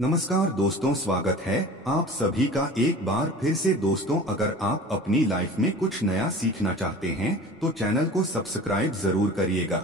नमस्कार दोस्तों, स्वागत है आप सभी का एक बार फिर से। दोस्तों, अगर आप अपनी लाइफ में कुछ नया सीखना चाहते हैं तो चैनल को सब्सक्राइब जरूर करिएगा।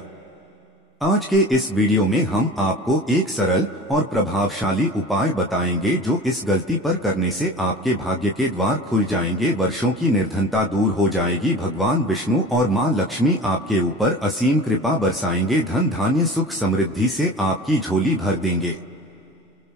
आज के इस वीडियो में हम आपको एक सरल और प्रभावशाली उपाय बताएंगे जो इस गलती पर करने से आपके भाग्य के द्वार खुल जाएंगे, वर्षों की निर्धनता दूर हो जाएगी, भगवान विष्णु और मां लक्ष्मी आपके ऊपर असीम कृपा बरसाएंगे, धन धान्य सुख समृद्धि से आपकी झोली भर देंगे।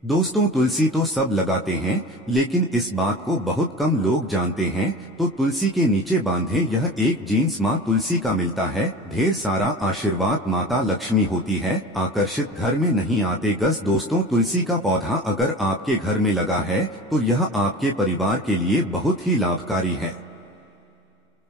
दोस्तों, तुलसी तो सब लगाते हैं, लेकिन इस बात को बहुत कम लोग जानते हैं। तो तुलसी के नीचे बांधे यह एक जीन्स माँ तुलसी का मिलता है। ढेर सारा आशीर्वाद माता लक्ष्मी होती है, आकर्षित घर में नहीं आते गस। दोस्तों, तुलसी का पौधा अगर आपके घर में लगा है तो यह आपके परिवार के लिए बहुत ही लाभकारी है।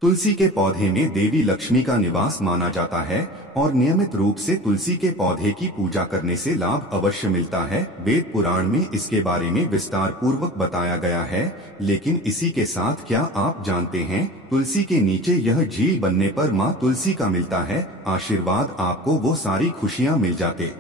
तुलसी के पौधे में देवी लक्ष्मी का निवास माना जाता है और नियमित रूप से तुलसी के पौधे की पूजा करने से लाभ अवश्य मिलता है। वेद पुराण में इसके बारे में विस्तार पूर्वक बताया गया है। लेकिन इसी के साथ क्या आप जानते हैं, तुलसी के नीचे यह झील बनने पर माँ तुलसी का मिलता है आशीर्वाद, आपको वो सारी खुशियाँ मिल जाते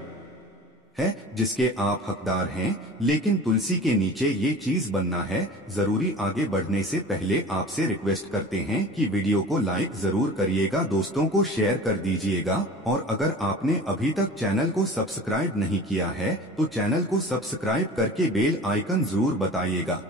है जिसके आप हकदार हैं। लेकिन तुलसी के नीचे ये चीज बनना है जरूरी। आगे बढ़ने से पहले आपसे रिक्वेस्ट करते हैं कि वीडियो को लाइक जरूर करिएगा, दोस्तों को शेयर कर दीजिएगा, और अगर आपने अभी तक चैनल को सब्सक्राइब नहीं किया है तो चैनल को सब्सक्राइब करके बेल आइकन जरूर बताइएगा।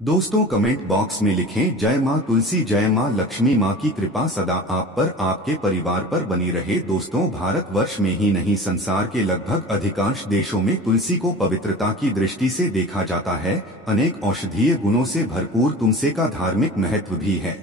दोस्तों, कमेंट बॉक्स में लिखें जय माँ तुलसी, जय माँ लक्ष्मी, माँ की कृपा सदा आप पर आपके परिवार पर बनी रहे। दोस्तों, भारतवर्ष में ही नहीं संसार के लगभग अधिकांश देशों में तुलसी को पवित्रता की दृष्टि से देखा जाता है। अनेक औषधीय गुणों से भरपूर तुलसी का धार्मिक महत्व भी है।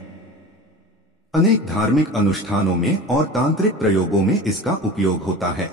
अनेक धार्मिक अनुष्ठानों में और तांत्रिक प्रयोगों में इसका उपयोग होता है।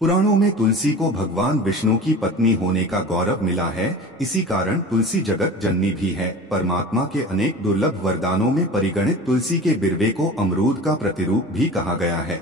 पुराणों में तुलसी को भगवान विष्णु की पत्नी होने का गौरव मिला है। इसी कारण तुलसी जगत जननी भी है। परमात्मा के अनेक दुर्लभ वरदानों में परिगणित तुलसी के बिरवे को अमरूद का प्रतिरूप भी कहा गया है।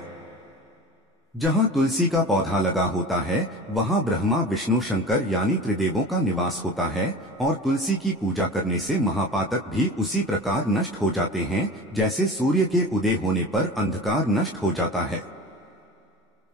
जहाँ तुलसी का पौधा लगा होता है वहाँ ब्रह्मा विष्णु शंकर यानी त्रिदेवों का निवास होता है। और तुलसी की पूजा करने से महापातक भी उसी प्रकार नष्ट हो जाते हैं जैसे सूर्य के उदय होने पर अंधकार नष्ट हो जाता है।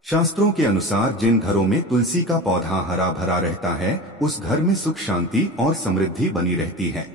शास्त्रों के अनुसार जिन घरों में तुलसी का पौधा हरा भरा रहता है उस घर में सुख शांति और समृद्धि बनी रहती है।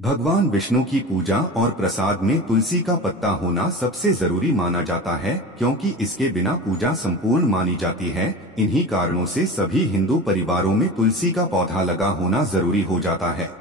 भगवान विष्णु की पूजा और प्रसाद में तुलसी का पत्ता होना सबसे जरूरी माना जाता है, क्योंकि इसके बिना पूजा संपूर्ण मानी जाती है। इन्हीं कारणों से सभी हिंदू परिवारों में तुलसी का पौधा लगा होना जरूरी हो जाता है।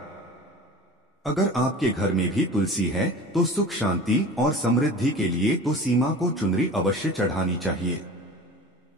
अगर आपके घर में भी तुलसी है तो सुख शांति और समृद्धि के लिए तो सीमा को चुनरी अवश्य चढ़ानी चाहिए।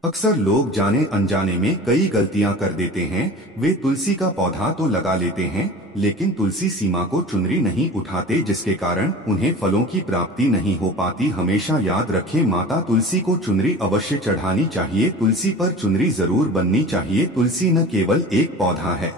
अक्सर लोग जाने अनजाने में कई गलतियां कर देते हैं। वे तुलसी का पौधा तो लगा लेते हैं लेकिन तुलसी सीमा को चुनरी नहीं उठाते, जिसके कारण उन्हें फलों की प्राप्ति नहीं हो पाती। हमेशा याद रखें, माता तुलसी को चुनरी अवश्य चढ़ानी चाहिए। तुलसी पर चुनरी जरूर बननी चाहिए। तुलसी न केवल एक पौधा है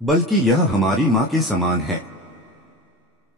बल्कि यह हमारी माँ के समान है।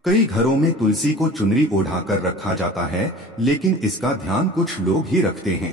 कई घरों में तुलसी को चुनरी ओढ़ाकर रखा जाता है, लेकिन इसका ध्यान कुछ लोग ही रखते हैं।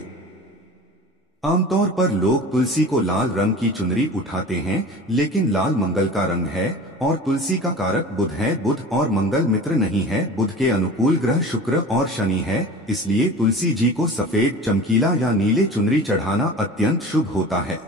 आमतौर पर लोग तुलसी को लाल रंग की चुनरी उठाते हैं, लेकिन लाल मंगल का रंग है और तुलसी का कारक बुध है। बुध और मंगल मित्र नहीं है। बुध के अनुकूल ग्रह शुक्र और शनि है, इसलिए तुलसी जी को सफेद, चमकीला या नीले चुनरी चढ़ाना अत्यंत शुभ होता है।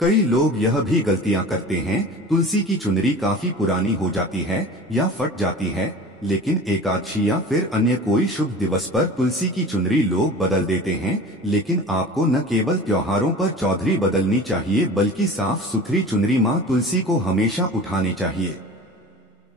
कई लोग यह भी गलतियां करते हैं, तुलसी की चुनरी काफी पुरानी हो जाती है या फट जाती है, लेकिन एकादशी या फिर अन्य कोई शुभ दिवस पर तुलसी की चुनरी लोग बदल देते हैं। लेकिन आपको न केवल त्योहारों पर चौधरी बदलनी चाहिए बल्कि साफ सुथरी चुनरी माँ तुलसी को हमेशा उठानी चाहिए।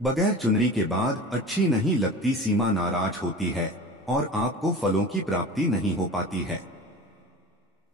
बगैर चुनरी के बाद अच्छी नहीं लगती, सीमा नाराज होती है और आपको फलों की प्राप्ति नहीं हो पाती है।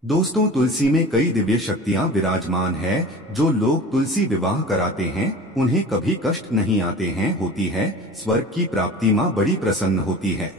दोस्तों, तुलसी में कई दिव्य शक्तियां विराजमान है। जो लोग तुलसी विवाह कराते हैं उन्हें कभी कष्ट नहीं आते हैं, होती है स्वर्ग की प्राप्ति, मां बड़ी प्रसन्न होती है।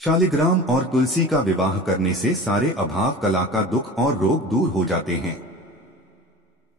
शालिग्राम और तुलसी का विवाह करने से सारे अभाव, कला का दुख और रोग दूर हो जाते हैं।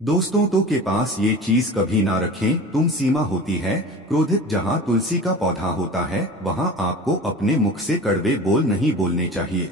दोस्तों, तो के पास ये चीज कभी ना रखें, तुम सीमा होती है क्रोधित। जहाँ तुलसी का पौधा होता है वहाँ आपको अपने मुख से कड़वे बोल नहीं बोलने चाहिए।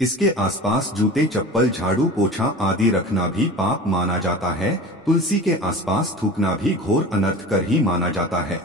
इसके आसपास जूते, चप्पल, झाड़ू, पोछा आदि रखना भी पाप माना जाता है। तुलसी के आसपास थूकना भी घोर अनर्थ कर ही माना जाता है।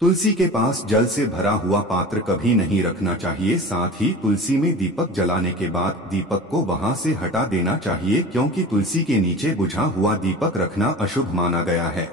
तुलसी के पास जल से भरा हुआ पात्र कभी नहीं रखना चाहिए। साथ ही तुलसी में दीपक जलाने के बाद दीपक को वहां से हटा देना चाहिए, क्योंकि तुलसी के नीचे बुझा हुआ दीपक रखना अशुभ माना गया है।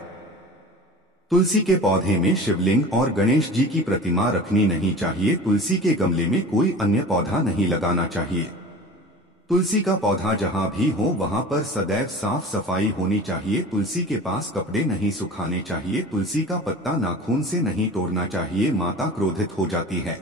तुलसी के पौधे में शिवलिंग और गणेश जी की प्रतिमा रखनी नहीं चाहिए। तुलसी के गमले में कोई अन्य पौधा नहीं लगाना चाहिए। तुलसी का पौधा जहाँ भी हो वहाँ पर सदैव साफ सफाई होनी चाहिए। तुलसी के पास कपड़े नहीं सुखाने चाहिए। तुलसी का पत्ता नाखून से नहीं तोड़ना चाहिए, माता क्रोधित हो जाती है।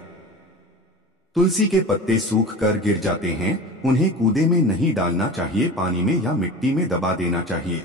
तुलसी के पत्ते सूख कर गिर जाते हैं, उन्हें कूदे में नहीं डालना चाहिए, पानी में या मिट्टी में दबा देना चाहिए।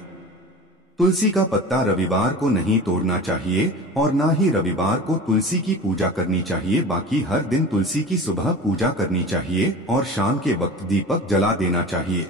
तुलसी का पत्ता रविवार को नहीं तोड़ना चाहिए और न ही रविवार को तुलसी की पूजा करनी चाहिए। बाकी हर दिन तुलसी की सुबह पूजा करनी चाहिए और शाम के वक्त दीपक जला देना चाहिए।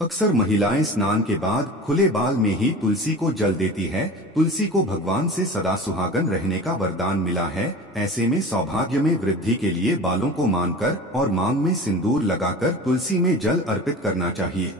अक्सर महिलाएं स्नान के बाद खुले बाल में ही तुलसी को जल देती है। तुलसी को भगवान से सदा सुहागन रहने का वरदान मिला है। ऐसे में सौभाग्य में वृद्धि के लिए बालों को मानकर और मांग में सिंदूर लगाकर तुलसी में जल अर्पित करना चाहिए।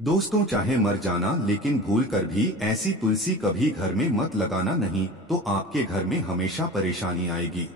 दोस्तों, चाहे मर जाना लेकिन भूल कर भी ऐसी तुलसी कभी घर में मत लगाना, नहीं तो आपके घर में हमेशा परेशानी आएगी।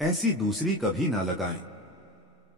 ऐसी दूसरी कभी ना लगाएं।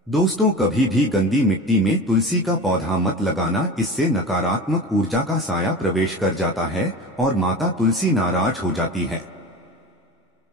दोस्तों, कभी भी गंदी मिट्टी में तुलसी का पौधा मत लगाना, इससे नकारात्मक ऊर्जा का साया प्रवेश कर जाता है और माता तुलसी नाराज हो जाती है।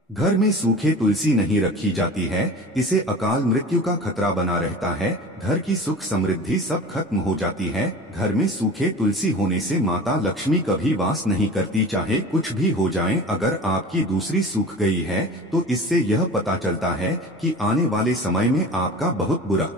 घर में सूखे तुलसी नहीं रखी जाती है, इसे अकाल मृत्यु का खतरा बना रहता है। घर की सुख समृद्धि सब खत्म हो जाती है। घर में सूखे तुलसी होने से माता लक्ष्मी कभी वास नहीं करती, चाहे कुछ भी हो जाए। अगर आपकी दूसरी सूख गई है तो इससे यह पता चलता है कि आने वाले समय में आपका बहुत बुरा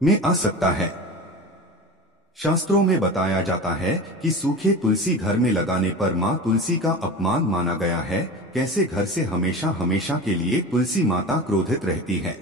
में आ सकता है। शास्त्रों में बताया जाता है कि सूखे तुलसी घर में लगाने पर माँ तुलसी का अपमान माना गया है। कैसे घर से हमेशा हमेशा के लिए तुलसी माता क्रोधित रहती है।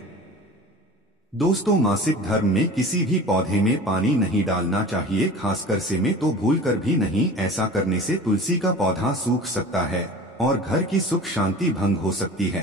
दोस्तों, मासिक धर्म में किसी भी पौधे में पानी नहीं डालना चाहिए, खासकर से में तो भूल कर भी नहीं। ऐसा करने से तुलसी का पौधा सूख सकता है और घर की सुख शांति भंग हो सकती है।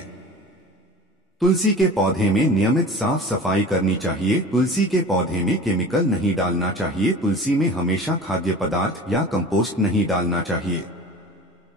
तुलसी के पौधे में नियमित साफ सफाई करनी चाहिए। तुलसी के पौधे में केमिकल नहीं डालना चाहिए। तुलसी में हमेशा खाद्य पदार्थ या कंपोस्ट नहीं डालना चाहिए।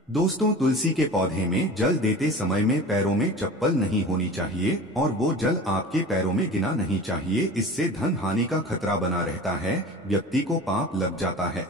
दोस्तों, तुलसी के पौधे में जल देते समय में पैरों में चप्पल नहीं होनी चाहिए और वो जल आपके पैरों में गिना नहीं चाहिए। इससे धन हानि का खतरा बना रहता है, व्यक्ति को पाप लग जाता है।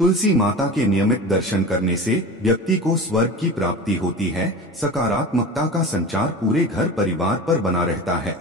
तुलसी माता के नियमित दर्शन करने से व्यक्ति को स्वर्ग की प्राप्ति होती है। सकारात्मकता का संचार पूरे घर परिवार पर बना रहता है।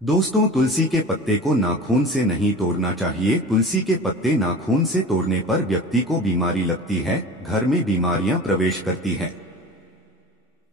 दोस्तों, तुलसी के पत्ते को नाखून से नहीं तोड़ना चाहिए। तुलसी के पत्ते नाखून से तोड़ने पर व्यक्ति को बीमारी लगती है, घर में बीमारियां प्रवेश करती हैं।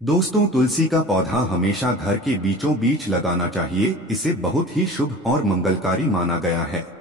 दोस्तों, तुलसी का पौधा हमेशा घर के बीचों बीच लगाना चाहिए, इसे बहुत ही शुभ और मंगलकारी माना गया है।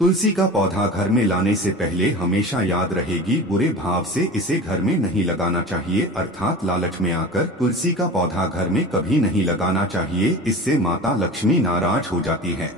तुलसी का पौधा घर में लाने से पहले हमेशा याद रहेगी, बुरे भाव से इसे घर में नहीं लगाना चाहिए, अर्थात लालच में आकर तुलसी का पौधा घर में कभी नहीं लगाना चाहिए। इससे माता लक्ष्मी नाराज हो जाती है।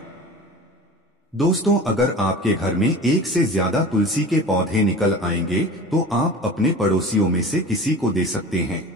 दोस्तों, अगर आपके घर में एक से ज्यादा तुलसी के पौधे निकल आएंगे तो आप अपने पड़ोसियों में से किसी को दे सकते हैं।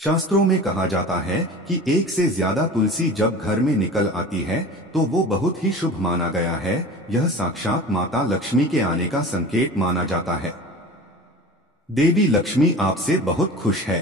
शास्त्रों में कहा जाता है कि एक से ज्यादा तुलसी जब घर में निकल आती है तो वो बहुत ही शुभ माना गया है। यह साक्षात माता लक्ष्मी के आने का संकेत माना जाता है। देवी लक्ष्मी आपसे बहुत खुश है।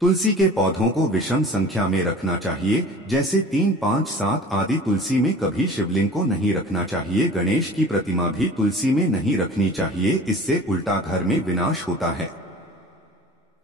तुलसी के पौधों को विषम संख्या में रखना चाहिए, जैसे 3, 5, 7 आदि। तुलसी में कभी शिवलिंग को नहीं रखना चाहिए। गणेश की प्रतिमा भी तुलसी में नहीं रखनी चाहिए, इससे उल्टा घर में विनाश होता है।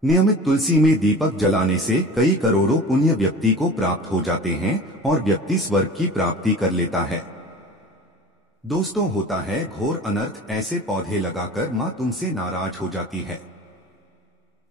नियमित तुलसी में दीपक जलाने से कई करोड़ों पुण्य व्यक्ति को प्राप्त हो जाते हैं और व्यक्ति स्वर्ग की प्राप्ति कर लेता है। दोस्तों, होता है घोर अनर्थ, ऐसे पौधे लगाकर माँ तुमसे नाराज हो जाती है।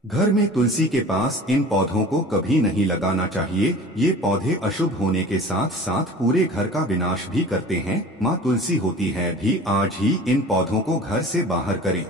घर में तुलसी के पास इन पौधों को कभी नहीं लगाना चाहिए। ये पौधे अशुभ होने के साथ साथ पूरे घर का विनाश भी करते हैं। माँ तुलसी होती है भी, आज ही इन पौधों को घर से बाहर करें।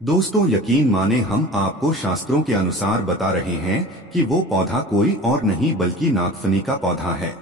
दोस्तों, यकीन माने हम आपको शास्त्रों के अनुसार बता रहे हैं कि वो पौधा कोई और नहीं बल्कि नागफनी का पौधा है।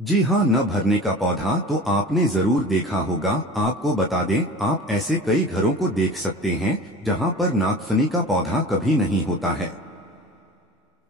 जी हाँ, न भरने का पौधा तो आपने जरूर देखा होगा। आपको बता दें, आप ऐसे कई घरों को देख सकते हैं जहां पर नागफनी का पौधा कभी नहीं होता है,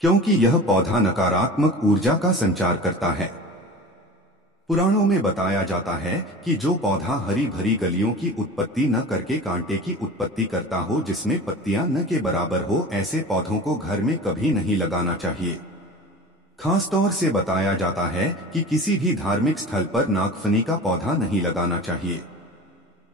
क्योंकि यह पौधा नकारात्मक ऊर्जा का संचार करता है। पुराणों में बताया जाता है कि जो पौधा हरी भरी गलियों की उत्पत्ति न करके कांटे की उत्पत्ति करता हो, जिसमें पत्तियां न के बराबर हो, ऐसे पौधों को घर में कभी नहीं लगाना चाहिए। खास तौर से बताया जाता है कि किसी भी धार्मिक स्थल पर नागफनी का पौधा नहीं लगाना चाहिए।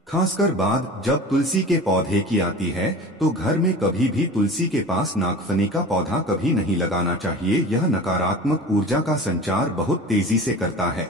खासकर बात जब तुलसी के पौधे की आती है तो घर में कभी भी तुलसी के पास नागफनी का पौधा कभी नहीं लगाना चाहिए। यह नकारात्मक ऊर्जा का संचार बहुत तेजी से करता है।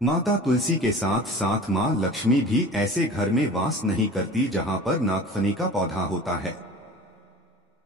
माता तुलसी के साथ साथ मां लक्ष्मी भी ऐसे घर में वास नहीं करती जहां पर नागफनी का पौधा होता है।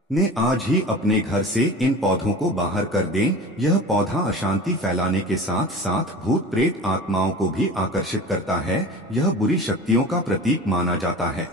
ने आज ही अपने घर से इन पौधों को बाहर कर दें। यह पौधा अशांति फैलाने के साथ साथ भूत प्रेत आत्माओं को भी आकर्षित करता है। यह बुरी शक्तियों का प्रतीक माना जाता है।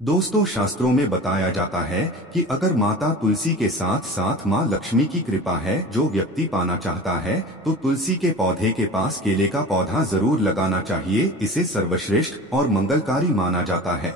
दोस्तों, शास्त्रों में बताया जाता है कि अगर माता तुलसी के साथ साथ मां लक्ष्मी की कृपा है, जो व्यक्ति पाना चाहता है, तो तुलसी के पौधे के पास केले का पौधा जरूर लगाना चाहिए। इसे सर्वश्रेष्ठ और मंगलकारी माना जाता है।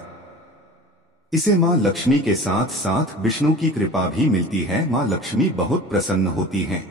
इसे मां लक्ष्मी के साथ साथ विष्णु की कृपा भी मिलती है। मां लक्ष्मी बहुत प्रसन्न होती हैं।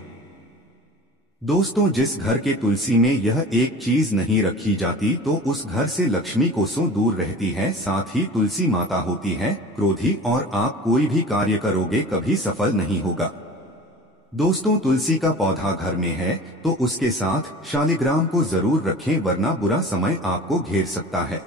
दोस्तों, जिस घर के तुलसी में यह एक चीज नहीं रखी जाती तो उस घर से लक्ष्मी कोसों दूर रहती है। साथ ही तुलसी माता होती है क्रोधी, और आप कोई भी कार्य करोगे कभी सफल नहीं होगा। दोस्तों, तुलसी का पौधा घर में है तो उसके साथ शालिग्राम को जरूर रखें, वरना बुरा समय आपको घेर सकता है।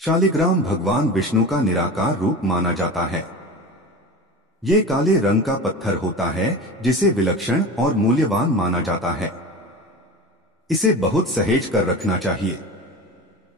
शालिग्राम भगवान विष्णु का निराकार रूप माना जाता है। ये काले रंग का पत्थर होता है जिसे विलक्षण और मूल्यवान माना जाता है। इसे बहुत सहेज कर रखना चाहिए।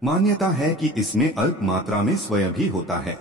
मान्यता है कि इसमें अल्प मात्रा में स्वयं भी होता है।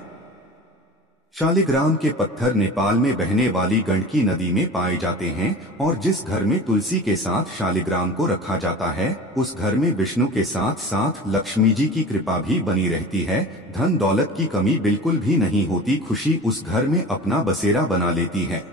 शालिग्राम के पत्थर नेपाल में बहने वाली गंडकी नदी में पाए जाते हैं, और जिस घर में तुलसी के साथ शालिग्राम को रखा जाता है उस घर में विष्णु के साथ साथ लक्ष्मी जी की कृपा भी बनी रहती है। धन दौलत की कमी बिल्कुल भी नहीं होती। खुशी उस घर में अपना बसेरा बना लेती है।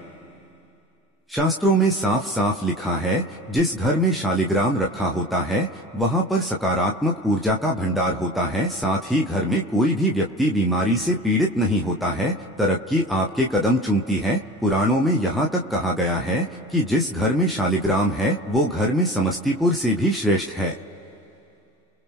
शास्त्रों में साफ साफ लिखा है, जिस घर में शालिग्राम रखा होता है वहां पर सकारात्मक ऊर्जा का भंडार होता है। साथ ही घर में कोई भी व्यक्ति बीमारी से पीड़ित नहीं होता है। तरक्की आपके कदम चूमती है। पुराणों में यहाँ तक कहा गया है कि जिस घर में शालिग्राम है वो घर में समस्तीपुर से भी श्रेष्ठ है।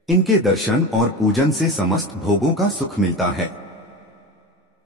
इनके दर्शन और पूजन से समस्त भोगों का सुख मिलता है।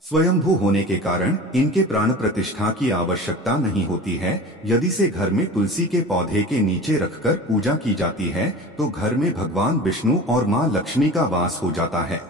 स्वयंभू होने के कारण इनके प्राण प्रतिष्ठा की आवश्यकता नहीं होती है। यदि से घर में तुलसी के पौधे के नीचे रखकर पूजा की जाती है तो घर में भगवान विष्णु और मां लक्ष्मी का वास हो जाता है।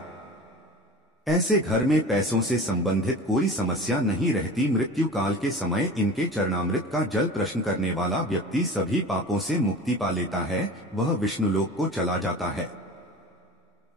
ऐसे घर में पैसों से संबंधित कोई समस्या नहीं रहती। मृत्यु काल के समय इनके चरणामृत का जल प्रश्न करने वाला व्यक्ति सभी पापों से मुक्ति पा लेता है। वह विष्णु लोक को चला जाता है।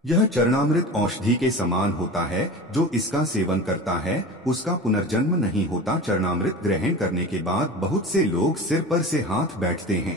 यह चरणामृत औषधि के समान होता है। जो इसका सेवन करता है उसका पुनर्जन्म नहीं होता। चरणामृत ग्रहण करने के बाद बहुत से लोग सिर पर से हाथ बैठते हैं,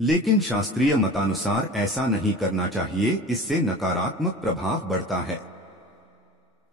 लेकिन शास्त्रीय मतानुसार ऐसा नहीं करना चाहिए। इससे नकारात्मक प्रभाव बढ़ता है।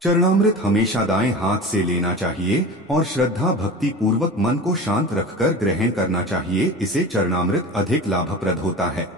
चरणामृत हमेशा दाएं हाथ से लेना चाहिए और श्रद्धा भक्ति पूर्वक मन को शांत रखकर ग्रहण करना चाहिए। इसे चरणामृत अधिक लाभप्रद होता है।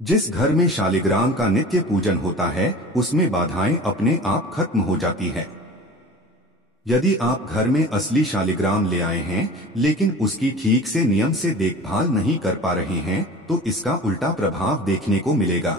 जिस घर में शालिग्राम का नित्य पूजन होता है उसमें बाधाएं अपने आप खत्म हो जाती है। यदि आप घर में असली शालिग्राम ले आए हैं लेकिन उसकी ठीक से नियम से देखभाल नहीं कर पा रहे हैं तो इसका उल्टा प्रभाव देखने को मिलेगा।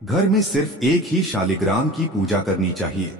घर में सिर्फ एक ही शालिग्राम की पूजा करनी चाहिए।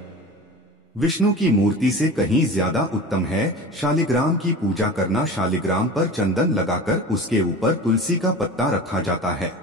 विष्णु की मूर्ति से कहीं ज्यादा उत्तम है शालिग्राम की पूजा करना। शालिग्राम पर चंदन लगाकर उसके ऊपर तुलसी का पत्ता रखा जाता है।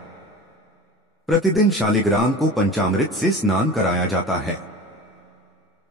प्रतिदिन शालिग्राम को पंचामृत से स्नान कराया जाता है।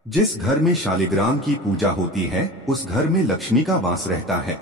जिस घर में शालिग्राम की पूजा होती है उस घर में लक्ष्मी का वास रहता है।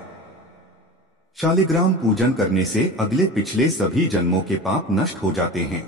शालिग्राम पूजन करने से अगले पिछले सभी जन्मों के पाप नष्ट हो जाते हैं।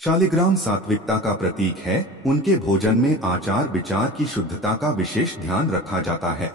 शालिग्राम सात्विकता का प्रतीक है। उनके भोजन में आचार विचार की शुद्धता का विशेष ध्यान रखा जाता है।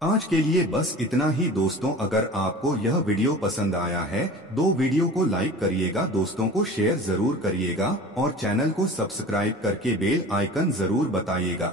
आज के लिए बस इतना ही दोस्तों। अगर आपको यह वीडियो पसंद आया है तो वीडियो को लाइक करिएगा, दोस्तों को शेयर जरूर करिएगा और चैनल को सब्सक्राइब करके बेल आइकन जरूर बताइएगा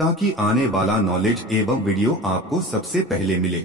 ताकि आने वाला नॉलेज एवं वीडियो आपको सबसे पहले मिले।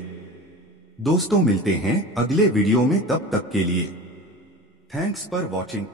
दोस्तों, मिलते हैं अगले वीडियो में, तब तक के लिए थैंक्स फॉर वॉचिंग।